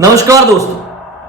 नमस्कार दोस्तों,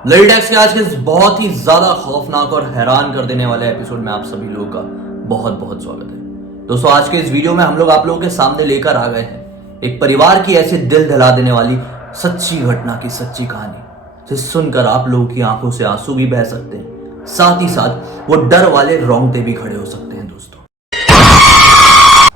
lady tax के आज के इस बहुत ही ज्यादा खौफनाक और हैरान कर देने वाले एपिसोड में आप सभी लोगों का बहुत बहुत स्वागत है। दोस्तों, आज के इस वीडियो में हम लोग आप लोगों के सामने लेकर आ गए हैं एक परिवार की ऐसी दिल दहला देने वाली सच्ची घटना की सच्ची कहानी, जिसे सुनकर आप लोगों की आंखों से आंसू भी बह सकते हैं, साथ ही साथ वो डर वाले रोंगटे भी खड़े हो सकते हैं। दोस्तों,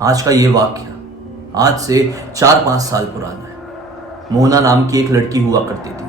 आज का ये वाकया आज से 4-5 साल पुराना है। मोना नाम की एक लड़की हुआ करती थी।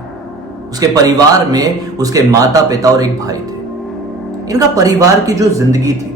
उसके परिवार में उसके माता पिता और एक भाई थे। इनका परिवार की जो जिंदगी थी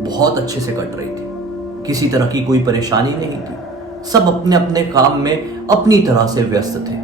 बहुत अच्छे से कट रही थी, किसी तरह की कोई परेशानी नहीं थी। सब अपने अपने काम में अपनी तरह से व्यस्त थे।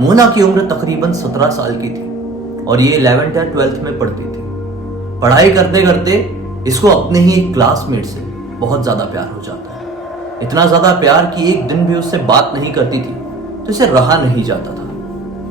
मोना की उम्र तकरीबन 17 साल की थी और ये 11th या 12th में पढ़ती थी। पढ़ाई करते करते इसको अपने ही एक क्लासमेट से बहुत ज्यादा प्यार हो जाता है। इतना ज्यादा प्यार कि एक दिन भी उससे बात नहीं करती थी तो इसे रहा नहीं जाता था।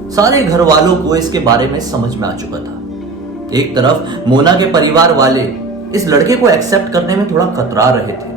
सारे घर वालों को इसके बारे में समझ में आ चुका था। एक तरफ मोना के परिवार वाले इस लड़के को एक्सेप्ट करने में थोड़ा कतरा रहे थे,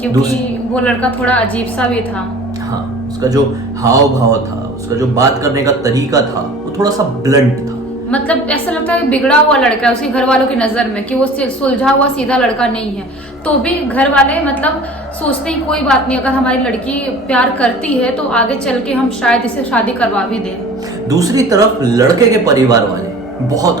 क्योंकि वो लड़का थोड़ा अजीब सा भी था। हाँ, उसका जो हाव भाव था, उसका जो बात करने का तरीका था, वो थोड़ा सा ब्लंट था। मतलब ऐसा लगता है बिगड़ा हुआ लड़का है उसके घर वालों की नजर में, कि वो सुलझा हुआ सीधा लड़का नहीं है। तो भी घर वाले मतलब सोचते ही कोई बात नहीं, अगर हमारी लड़की प्यार करती है तो आगे चल के हम शायद इसे शादी करवा भी दें। दूसरी तरफ लड़के के परिवार वाले बहुत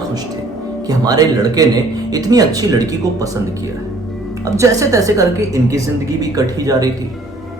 खुश थे कि हमारे लड़के ने इतनी अच्छी लड़की को पसंद किया है। अब जैसे तैसे करके इनकी जिंदगी भी कट ही जा रही थी।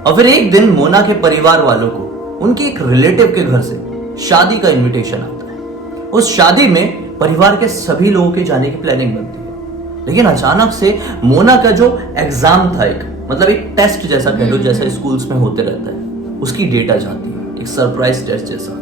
और फिर एक दिन मोना के परिवार वालों को उनके एक रिलेटिव के घर से शादी का इन्विटेशन आता है। उस शादी में परिवार के सभी लोगों के जाने की प्लानिंग बनती है, लेकिन अचानक से मोना का जो एग्जाम था, एक टेस्ट जैसा कह लो, जैसा स्कूल्स में होते रहता है, उसकी डेट आ जाती है, एक सरप्राइज टेस्ट जैसा।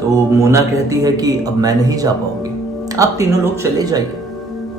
तो मोना कहती है कि अब मैं नहीं जा पाऊंगी, आप तीनों लोग चले जाइए।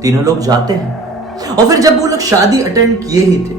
तीनों लोग जाते हैं और फिर जब वो लोग शादी अटेंड किए ही थे,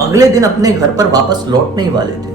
अगले दिन अपने घर पर वापस लौटने ही वाले थे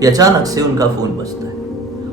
कि अचानक से उनका फोन बजता है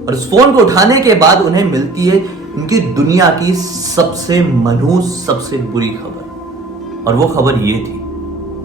और उस फोन को उठाने के बाद उन्हें मिलती है उनकी दुनिया की सबसे मनहूस, सबसे बुरी खबर। और वो खबर ये थी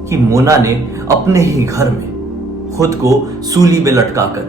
कि मोना ने अपने ही घर में खुद को सूली में लटकाकर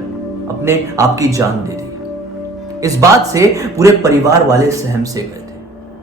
अपने आप की जान दे दी। इस बात से पूरे परिवार वाले सहम से गए थे।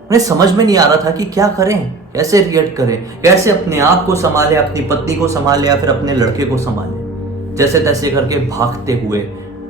उन्हें समझ में नहीं आ रहा था कि क्या करें, कैसे रिएक्ट करें, कैसे अपने आप को संभाले, अपनी पत्नी को संभाले या फिर अपने लड़के को संभाले। जैसे तैसे करके भागते हुए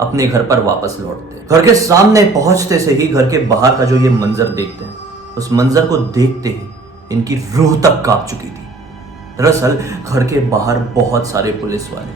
अपने घर पर वापस लौटते। घर के सामने पहुंचते से ही घर के बाहर का जो ये मंजर देखते हैं, उस मंजर को देखते ही इनकी रूह तक कांप चुकी थी। दरअसल घर के बाहर बहुत सारे पुलिस वाले,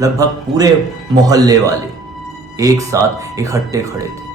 लगभग पूरे मोहल्ले वाले एक साथ इकट्ठे खड़े थे,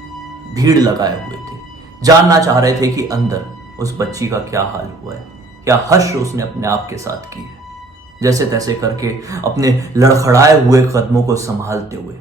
भीड़ लगाए हुए थे, जानना चाह रहे थे कि अंदर उस बच्ची का क्या हाल हुआ है, क्या हश्र उसने अपने आप के साथ की है। जैसे तैसे करके अपने लड़खड़ाए हुए कदमों को संभालते हुए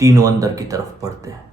तीनों अंदर की तरफ बढ़ते हैं।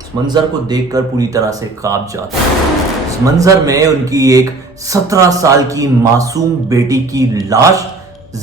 इस मंजर को देखकर पूरी तरह से कांप जाते हैं। इस मंजर में उनकी एक 17 साल की मासूम बेटी की लाश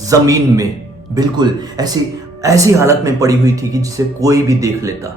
जमीन में बिल्कुल ऐसी हालत में पड़ी हुई थी कि जिसे कोई भी देख लेता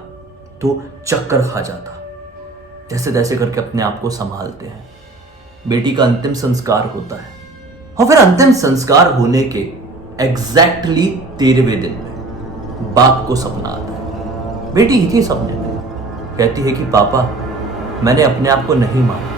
तो चक्कर खा जाता। जैसे तैसे करके अपने आप को संभालते हैं। बेटी का अंतिम संस्कार होता है और फिर अंतिम संस्कार होने के एग्जैक्टली 13वें दिन में बाप को सपना आता है। बेटी ही थी सपने में, कहती है कि पापा, मैंने अपने आप को नहीं मारा,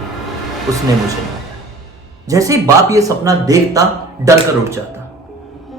उसने मुझे मारा। जैसे ही बाप ये सपना देखता, डर कर उठ जाता,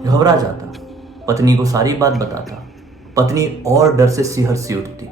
घबरा जाता, पत्नी को सारी बात बताता। पत्नी और डर से सिहर सी उठती।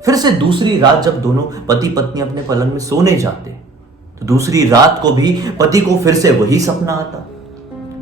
फिर से दूसरी रात जब दोनों पति पत्नी अपने पलंग में सोने जाते तो दूसरी रात को भी पति को फिर से वही सपना आता।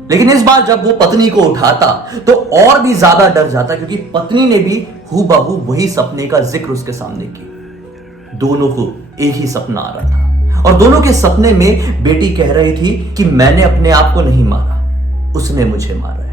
लेकिन इस बार जब वो पत्नी को उठाता तो और भी ज्यादा डर जाता, क्योंकि पत्नी ने भी हूबहू वही सपने का जिक्र उसके सामने किया। दोनों को एक ही सपना आ रहा था और दोनों के सपने में बेटी कह रही थी कि मैंने अपने आप को नहीं मारा, उसने मुझे मारा है।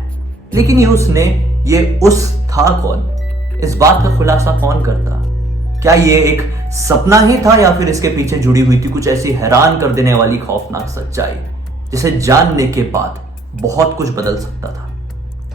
लेकिन ये उस था कौन? इस बात का खुलासा कौन करता? क्या ये एक सपना ही था या फिर इसके पीछे जुड़ी हुई थी कुछ ऐसी हैरान कर देने वाली खौफनाक सच्चाई, जिसे जानने के बाद बहुत कुछ बदल सकता था?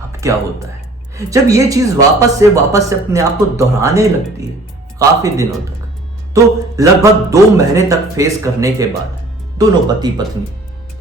अब क्या होता है जब ये चीज वापस से अपने आप को दोहराने लगती है काफी दिनों तक? तो लगभग 2 महीने तक फेस करने के बाद दोनों पति पत्नी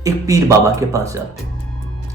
एक पीर बाबा के पास जाते,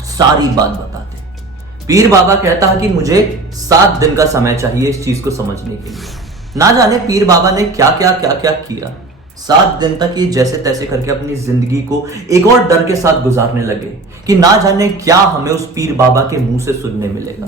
सारी बात बताते। पीर बाबा कहता है कि मुझे 7 दिन का समय चाहिए इस चीज को समझने के लिए। ना जाने पीर बाबा ने क्या क्या किया। 7 दिन तक ये जैसे तैसे करके अपनी जिंदगी को एक और डर के साथ गुजारने लगे कि ना जाने क्या हमें उस पीर बाबा के मुंह से सुनने मिलेगा।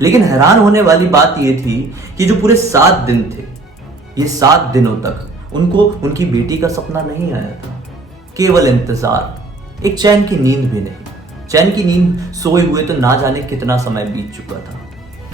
लेकिन हैरान होने वाली बात ये थी कि जो पूरे 7 दिन थे, ये 7 दिनों तक उनको उनकी बेटी का सपना नहीं आया था। केवल इंतजार, एक चैन की नींद भी नहीं। चैन की नींद सोए हुए तो ना जाने कितना समय बीत चुका था।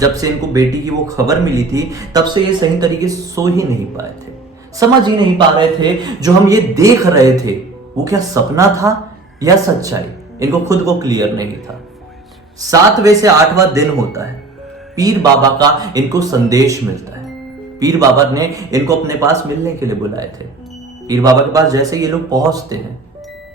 जब से इनको बेटी की वो खबर मिली थी तब से ये सही तरीके से सो ही नहीं पाए थे, समझ ही नहीं पा रहे थे जो हम ये देख रहे थे वो क्या सपना था या सच्चाई। इनको खुद को क्लियर नहीं था। 7वें से 8वां दिन होता है, पीर बाबा का इनको संदेश मिलता है। पीर बाबा ने इनको अपने पास मिलने के लिए बुलाए थे। पीर बाबा के पास जैसे ये लोग पहुंचते हैं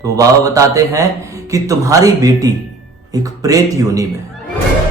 तो बाबा बताते हैं कि तुम्हारी बेटी एक प्रेत योनि में है।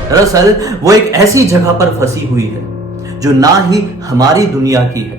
दरअसल वो एक ऐसी जगह पर फंसी हुई है जो ना ही हमारी दुनिया की है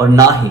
और ना ही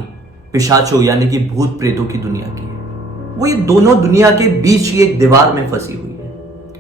पिशाचों यानी कि भूत प्रेतों की दुनिया की है। वो ये दोनों दुनिया के बीच ही एक दीवार में फंसी हुई है।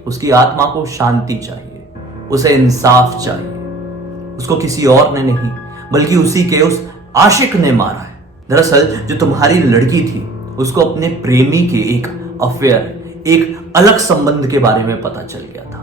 उसकी आत्मा को शांति चाहिए, उसे इंसाफ चाहिए। उसको किसी और ने नहीं बल्कि उसी के उस आशिक ने मारा है। दरअसल जो तुम्हारी लड़की थी उसको अपने प्रेमी के एक अफेयर, एक अलग संबंध के बारे में पता चल गया था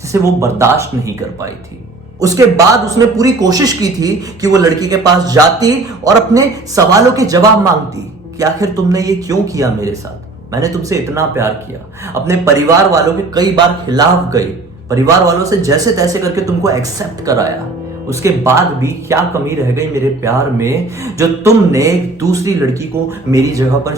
जिसे वो बर्दाश्त नहीं कर पाई थी। उसके बाद उसने पूरी कोशिश की थी कि वो लड़की के पास जाती और अपने सवालों के जवाब मांगती कि आखिर तुमने ये क्यों किया मेरे साथ, मैंने तुमसे इतना प्यार किया। अपने परिवार वालों के कई बार खिलाफ गई, परिवार वालों से जैसे तैसे करके तुमको एक्सेप्ट कराया। उसके बाद भी क्या कमी रह गई मेरे प्यार में जो तुमने एक दूसरी लड़की को मेरी जगह पर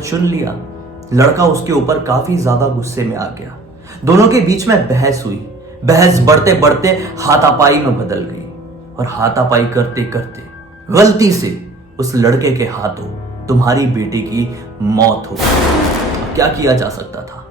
चुन लिया। लड़का उसके ऊपर काफी ज्यादा गुस्से में आ गया। दोनों के बीच में बहस हुई। बहस बढ़ते बढ़ते हाथापाई में बदल गई और हाथापाई करते करते गलती से उस लड़के के हाथों तुम्हारी बेटी की मौत हो गई। क्या किया जा सकता था?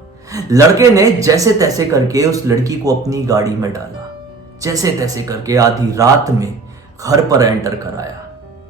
लड़के ने जैसे तैसे करके उस लड़की को अपनी गाड़ी में डाला, जैसे तैसे करके आधी रात में घर पर एंटर कराया,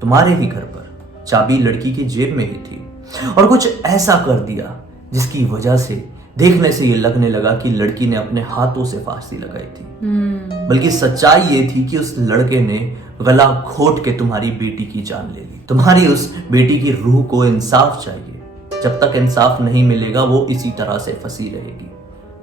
तुम्हारे ही घर पर। चाबी लड़की की जेब में ही थी और कुछ ऐसा कर दिया जिसकी वजह से देखने से ये लगने लगा कि लड़की ने अपने हाथों से फांसी लगाई थी। बल्कि सच्चाई ये थी कि उस लड़के ने गला घोट के तुम्हारी बेटी की जान ले ली। तुम्हारी उस बेटी की रूह को इंसाफ चाहिए। जब तक इंसाफ नहीं मिलेगा वो इसी तरह से फंसी रहेगी।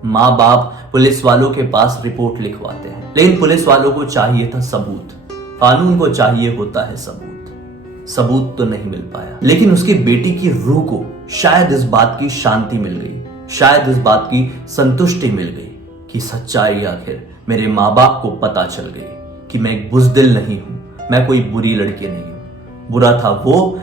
माँ बाप पुलिस वालों के पास रिपोर्ट लिखवाते हैं, लेकिन पुलिस वालों को चाहिए था सबूत। कानून को चाहिए होता है सबूत। सबूत तो नहीं मिल पाया, लेकिन उसकी बेटी की रूह को शायद इस बात की शांति मिल गई, शायद इस बात की संतुष्टि मिल गई कि सच्चाई आखिर मेरे माँ बाप को पता चल गई कि मैं एक बुज़दिल नहीं हूं, मैं कोई बुरी लड़की नहीं हूं। बुरा था वो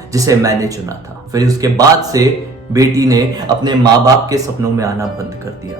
जिसे मैंने चुना था। फिर उसके बाद से बेटी ने अपने माँ बाप के सपनों में आना बंद कर दिया।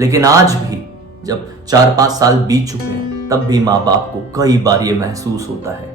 लेकिन आज भी जब 4-5 साल बीत चुके हैं तब भी माँ बाप को कई बार ये महसूस होता है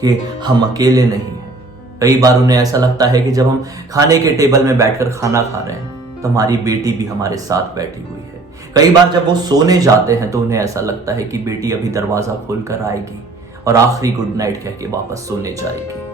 कि हम अकेले नहीं हैं। कई बार उन्हें ऐसा लगता है कि जब हम खाने के टेबल में बैठकर खाना खा रहे हैं तो हमारी बेटी भी हमारे साथ बैठी हुई है। कई बार जब वो सोने जाते हैं तो उन्हें ऐसा लगता है कि बेटी अभी दरवाजा खोलकर आएगी और आखिरी गुड नाइट कह के वापस सोने जाएगी।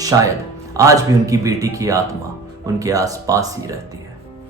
शायद आज भी उनकी बेटी की आत्मा उनके आसपास ही रहती है,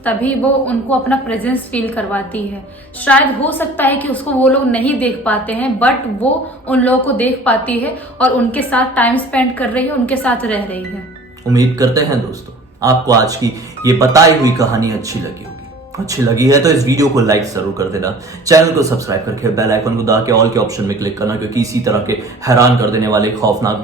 तभी वो उनको अपना प्रेजेंस फील करवाती है। शायद हो सकता है कि उसको वो लोग नहीं देख पाते हैं, बट वो उन लोगों को देख पाती है और उनके साथ टाइम स्पेंड कर रही है, उनके साथ रह रही है। उम्मीद करते हैं दोस्तों आपको आज की ये बताई हुई कहानी अच्छी लगी होगी। अच्छी लगी है तो इस वीडियो को लाइक जरूर कर देना, चैनल को सब्सक्राइब करके बेल आइकन को दबा के ऑल के ऑप्शन में क्लिक करना, क्योंकि इसी तरह के हैरान कर देने वाले खौफनाक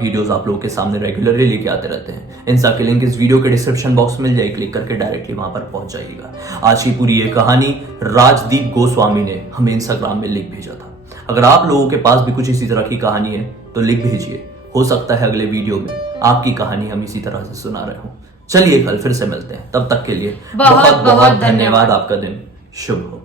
वीडियोस आप लोगों के सामने रेगुलरली लेके आते रहते हैं। इन सब की लिंक इस वीडियो के डिस्क्रिप्शन बॉक्स में मिल जाएगी, क्लिक करके डायरेक्टली वहां पर पहुंच जाइएगा। आज की पूरी ये कहानी राजदीप गोस्वामी ने हमें इंस्टाग्राम में लिख भेजा था। अगर आप लोगों के पास भी कुछ इसी तरह की कहानी है तो लिख भेजिए, हो सकता है अगले वीडियो में आपकी कहानी हम इसी तरह से सुना रहे हों। चलिए कल फिर से मिलते हैं, तब तक के लिए बहुत बहुत धन्यवाद। आपका दिन शुभ हो।